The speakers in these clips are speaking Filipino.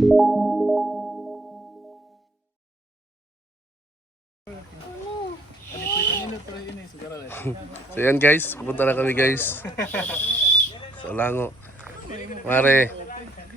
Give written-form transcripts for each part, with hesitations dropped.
So yan guys, pupunta na kami guys sa Lango. Mare,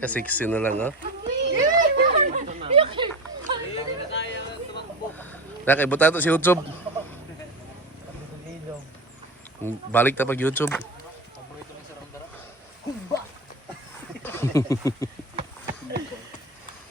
kasiksi na lang oh. Nakaibutan to si YouTube. Balik ta pag YouTube.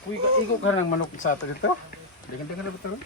Uy, ikaw ka ng manok sa ato dito? Dengan-dengan na betul.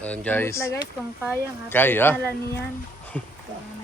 Ayan guys. Guys, kung kaya nga. Kaya? Niyan.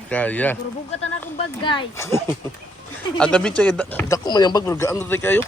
Kaya. Burbugatan akong bagay. Ang gabi siya, dako man yung bag, pero gaan na kayo.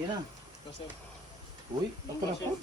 Yan na. Uy, ako na po.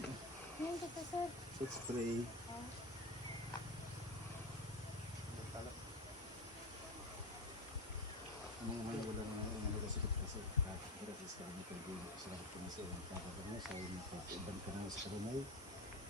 Food spray. Mga may wala na nagkasakit kasi gratis ka dito dito sa kumisa ng pagkakataon sa ibang kanal sa kanal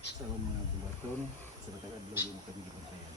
sa mga bulaton sa taga-adlaw mo kami gibantayan.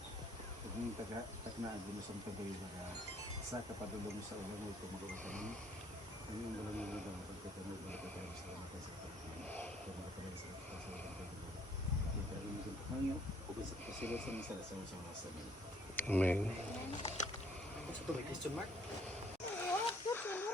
Pag ning taknaan mo sa pagay baka sa kapadulong sa ulan mo kumagatan ang yung wala mo daw pagkakataon mo pagkakataon sa mga sa pagkakataon sa kita rin yung pangyo o sa pasilos sa mga sa Amen.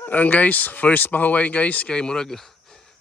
Ang guys, first pahuway guys, kay murag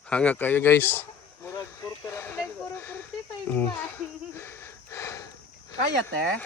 hanga kayo guys. Murag puro 45 pa. Kaya te.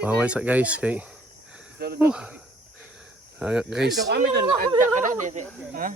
Pahuway sa guys kay. Hanga guys. Kami doon agta ka na dito. Ha?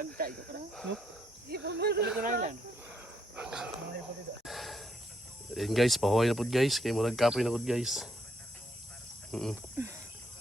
Agta ito ka. Di pa meron. Ayan guys, pahuway na po guys, kay murag kapoy na po guys.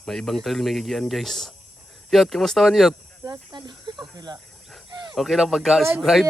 May ibang trail may gigian guys. Yot, kamusta man Yot? Last na lang. Okay la. Okay lang pagka-subscribe.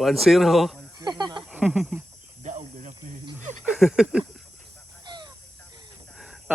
1-0. 1-0. Daog na pa.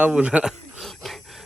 Amo na.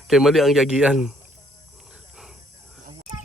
Kay mali ang gagian.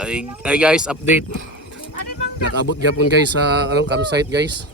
Ay guys, update. Nakaabot gyapon guys sa campsite guys.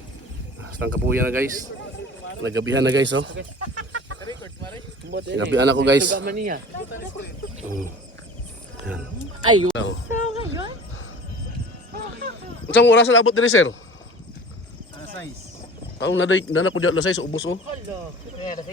Sang kapuya na guys. Nagabihan na guys oh. Gabihan ako guys. Ay, Unsang oras na abot diri sir? size. Aw na ko diya lasay sa ubos oh. Hello. Kaya 5.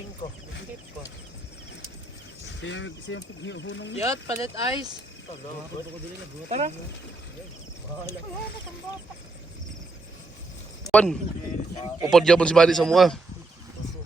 Siya hunong. Yot, palit ice. Tara. Upod gyapon si Bani sa mua.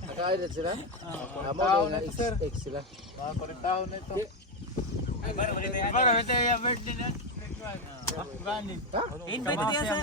Naka-edit sila? Amo na sir. Sila. Mga 40 taon na ito. Ay, para malita yung birthday na. Invite niya sa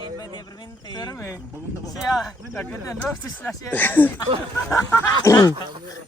invite niya permente. Siya, nagkatan roses na siya.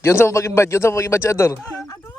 Yun sa pag-invite, yun sa pag-invite si Ador. Ador,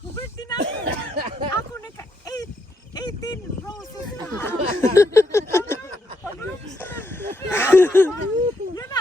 birthday na ako naka 18 roses na.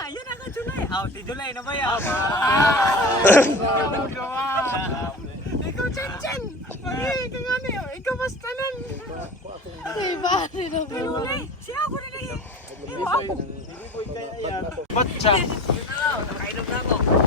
Yan ang July. Si July na ba yan? Ikaw, Chen. Ikaw nga niyo. Ikaw bastanan. Ay, bari na po. Pero siya ako na lang. Ewa ako. Batcha.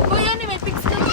Uy, yan may fix ka na.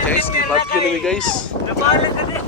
Guys, ibag yun namin guys. Nabalag ka din.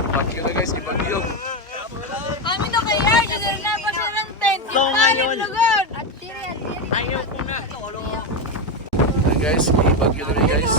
Ibag yun na guys, ibag yun. Kami na kaya, dyan na pa siya ng tent. Ipalim lugod. Ayaw ko na. Ay guys, ibag yun namin guys.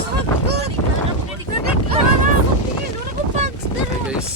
Ay guys.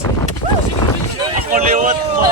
Ako liwat mo.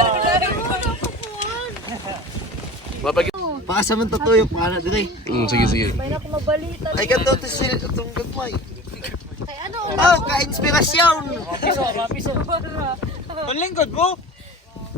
Mapag... Pakasa man tutuyok pa na dito. Sige. May na ko mabalita. Ay ganito to sil itong gagmay. Kay ano? Oh, ka-inspirasyon. Mapiso. Panlingkod mo.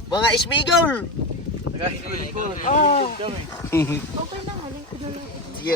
Mga ismigol. Oh. Okay na, halin ko na lang. Sige,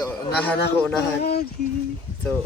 unahan. So,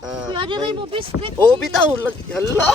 Kuya, ano rin mo biscuit? oh, bitaw. Hala.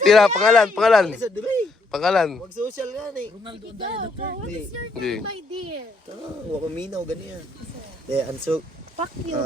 Tira, pangalan. Sa dulay. Pangalan. Wag social nga ni. What is your Hindi. idea? Wa ko minaw ganiya. Eh, anso. Fuck you.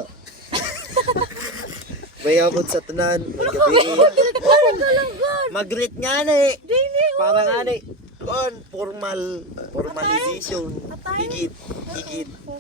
May abot sa tanan. May gabi. Mag-greet nga na eh. Para nga na eh. Formalization. Higit.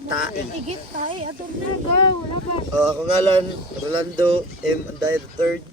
Tae. Igit tayo, adon na. Wala pa. Ako ngalan, Rolando M. Anday III,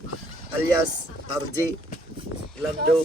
alias RJ, Rolando,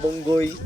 Monggoy.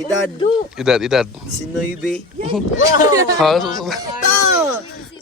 Edad, Edad. 19. Ha, so.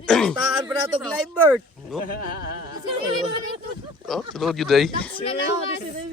Taan pa na itong live bird. Oh, sunod yun ay.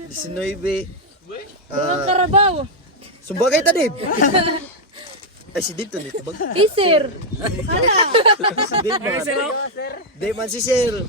19. Karabaw. Sumbagay tanib. Ay, si Dito nito ba? Isir. Si Dayman. Dayman si Sir.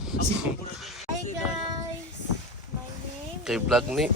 Hi guys. My name. Kay vlog ni.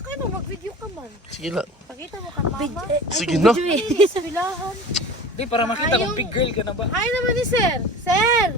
Kaya mo mag-video ka man. Sige lang. Pakita mo ka mama. Sige na. Sa bilahan. Di, para makita kung big girl ka na ba? Hi naman ni Sir. Sir.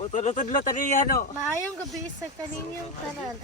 Tudlo taniya, no? Maayong gabi sa kaninyong tanan.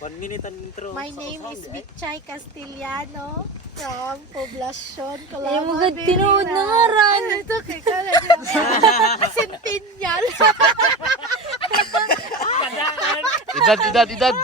1 minute ang intro. My name is Vichay Castillano from Poblacion, Ay, Calama. magad tinuod na nga ran. Ano ito? Centennial. Edad.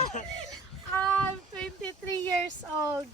I'm 23 years old.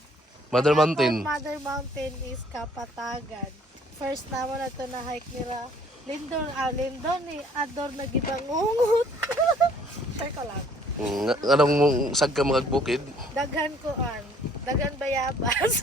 Mother Mountain. Mother Mountain is Kapatagan. First naman na ito na hike nila. Lindon ni Ador na gibangungot. Share ko lang. Anong mong sag ka magbukid? Daghan bayabas.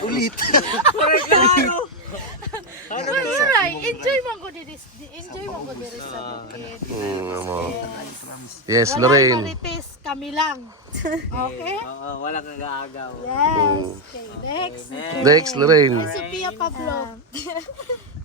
Ulit. Alright, enjoy mo ko diri sa bukid. Yes, Wala Lorraine. marites, kami lang. Okay? Oo, walang nag-aagaw. Yes. Okay, next. Next, Lorraine. Sophia Pablo.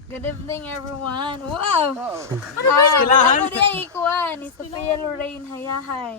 Good evening, everyone. Wow! Ako di ay ikuan. Ni Sophia Lorraine Hayahay.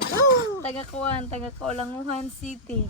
Taga-kuan, taga-Kaulanguhan City.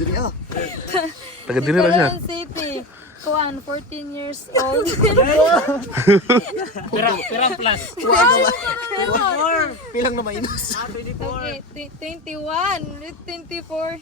Dili ah. Taga diri na siya. Kaulanguhan City. Kuan, 14 years old. Pirang plus. Pilang na mainos. Okay, 21. 24.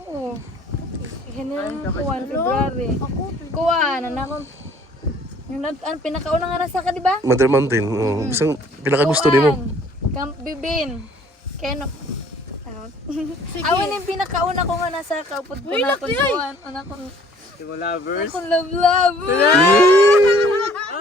Oo. Hinulang kuan, February. Kuan, anak ang pinakauna nga nasa ka, di ba? Mother Mountain. Oh, isang pinakagusto nimo. Camp Bibin. Kaya awan yung pinakauna ko nga nasa kaupod ko na akong kuwan. Anak kong Timo lovers. love.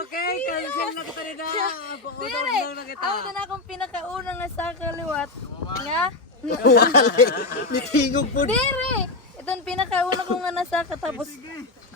Okay, cancel na kita rin na. Dire, awan na akong pinakauna nga sa kaliwat. Nga? Nitingog po. Dire! Ito ang pinakauna ko nga nasa katapos.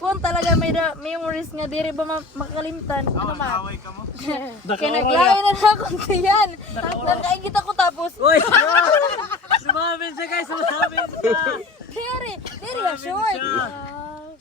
Kung talaga may memories nga, dire ba makalimtan? Ano ma? Kaya naglayo na akong tiyan. Nakaingit ako tapos. Uy! Sumamin siya guys, sumamin siya. Dire, short.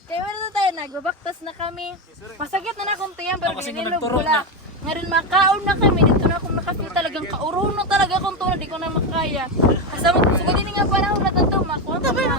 Kaya wala na tayo, nagbabaktas na kami. Masakit na na akong tiyan, pero ginilog ko lang. Nga rin makaon na kami, dito na akong nakafeel talagang kaurong na talaga akong tunod, di ko na makaya. Kasama, sugod din nga panahon na tanto, makuha ko na.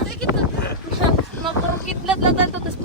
Makurukitlat na tanto, tapos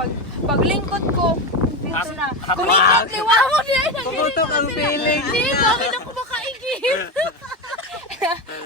paglingkod ko, dito na. Kumikot, liwamon niya. Pumutok ang feeling. Hindi, bakit ako makaigit?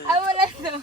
Ay, wala to.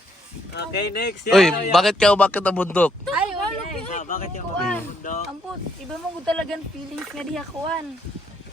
Okay, next. Uy, bakit ang bundok? Ay, wala. Bakit yung Kuan. mundo? Ampot, iba mo gud talagang feelings nga diha kuan.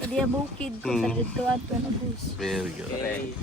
Diha bukid kung sa dito at na bus. Very good. Okay.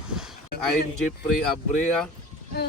I'm Jeffrey Abrea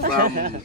from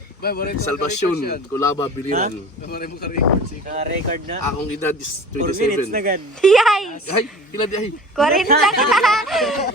Salvacion, Culaba, Biliran. Naka-record na. Akong edad is 4 minutes 27. na gan. Yay! Ay, pila di ay. 40 ka.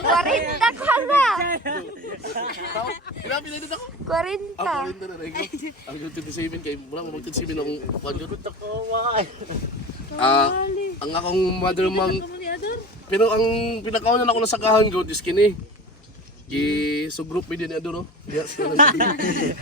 40 ka na. Pila edad ako? 40. Ako rin na rin. Ang 27 kay mula mo 27 akong kwanyo. Ang akong mother mang pero ang pinakauna na ako nasakahan ko is kini. Sub-group mi din adto no. Yes.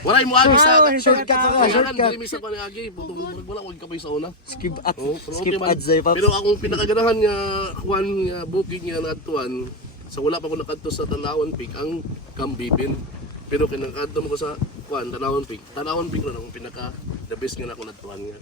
Wala mo agi sa Shortcut ako, shortcut. Dili mi sa panagi, putong wala ko kapay sa una. Skip at Oh, pero skip okay man. ads ay paps. Pero akong pinakaganahan nga kuan nga booking nga naadtuan sa wala pa ko nakadto sa Tanawan Peak ang Kambibin. Pero kinakadto mo ko sa kuan Tanawan Peak. Tanawan Peak na akong pinaka the best nga na ako naadtuan nga.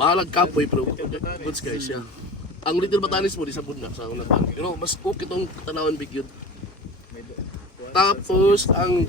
Bahalag kapoy pero good sky siya. Ang Little Batanes mo di sa Bunda sa una kuan. Pero mas okay tong Tanawan Peak yun. Tapos ang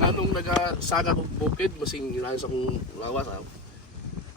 anong nagasaka kong bukid masing inaayos akong lawas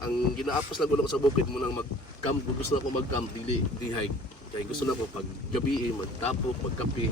ang ginaapos lang ko sa bukid mo nang mag-camp gusto ako mag-camp di hike Kaya gusto na ko pag gabi magtapok, magkape.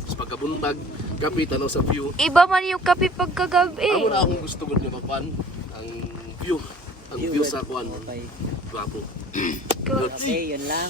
Tapos pagkabuntag, kape, tanaw sa view. Iba man yung kape pagkagabi. Amo na akong gusto ko niya makuan ang view. Ang view sa kuan. Okay. Gwapo. Okay, yun lang.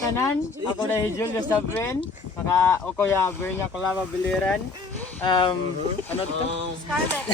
Tanan, ako na Julius Sabren, maka o kuya Bernya Kalama Biliran. Ano to? Scarlett.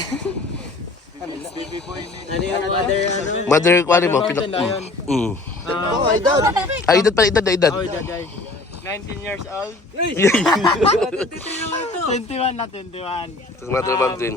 Ano yung mother ano? Mother, kuan mo, pinak... Lion. Oh, ay daw. Ay, edad pa, edad. Oh, daday. 19 years old. 21 na 21. Sa Mother Mountain.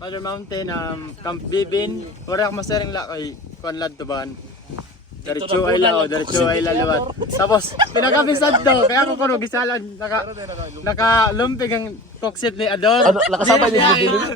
Mother Mountain, Camp Bibin. Wala ako masaring lakay. Kuan lad to ban. Diretso ay lao, diretso ay laliwat. Tapos, pinakabisad to. Kaya ako kuno gisalan. Nakalumpig ang koksit ni Adol. Ano, nakasabay niya yung bilin?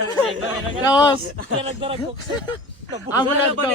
Tapos, amo na to.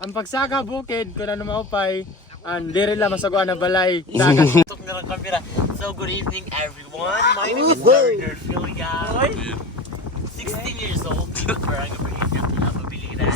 Ang pagsaka bukid, kung ano maupay, diri lang masaguan na balay. Dagat. So good evening everyone. My name is Gardner Philia. 16 years old. Barangay Pilipinas, Pinapabiliran.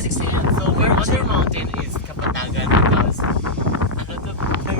So our other mountain is Kapatagan because ano to,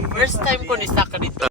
first time ko nisaka dito.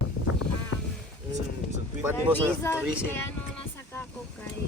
Ba't mo sa Reason tourism? kaya nung nasa kako kay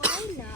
wala.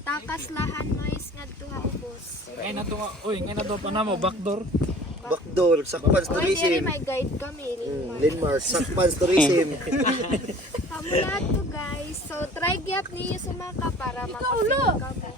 Takas lahan mais ngadto nga ubos. Ngayon na to, ngayon na to pa na mo, backdoor. Backdoor, Sakpans Oy, diri Tourism. may guide kami. Linmar, Sakpans Tourism. Kamo lahat to guys. So try gyap niyo sumaka para makapilo kamo.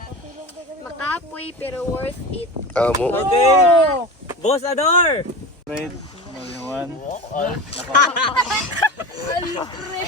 Makapoy pero worth it. Amo. Boss Ador!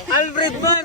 Alfred man!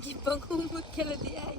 Gipangumot ka na di ay.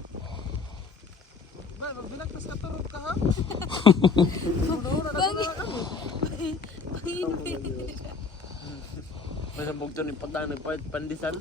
Masabog to ni patang nagpandisan.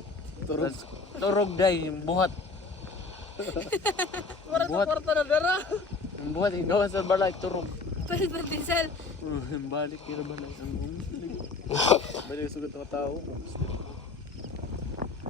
Turog day yung buhat. Buhat. Yung buhat yung gawa sa balay turog. Palbandisal. Balik kira balay ang balik sugat ng tao.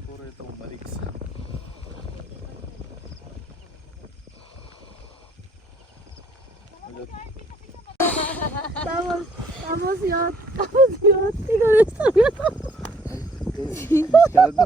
Puro itong balik sa. Tapos yun. Ikaw na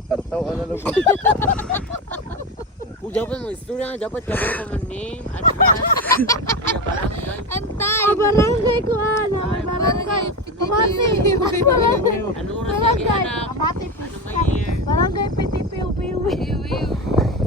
istorya. Dapat mo istorya, dapat kabar mo name, address, Antay. Barangay ko barangay. Pamati. Barangay. ano oras lagi anak, Pamati. ano may year, Barangay Petipiw-piwi.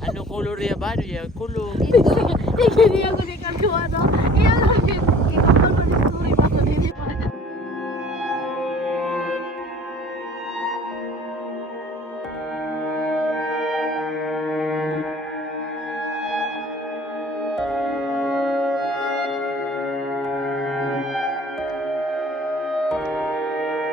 ano color ya ba, ya color. Hindi ako di kagawa, no? Iyan lang yun. Ikaw pa man story ba ko hindi pa.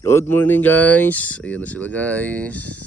Good morning guys. Ayan na sila guys.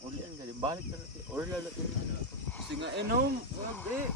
Uli ang galing, balik na natin. Or lalatin na. Kasi nga enom, bre.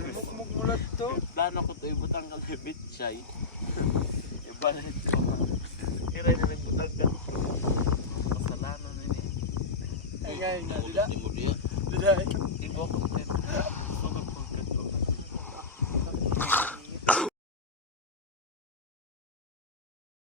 Alimok-mok mulat to. Plano ko to ibutang kalibit siya. Iba na ito. Kira na nagbutang ka. Kasalanan na niya. Ay, guys, dida. Dida.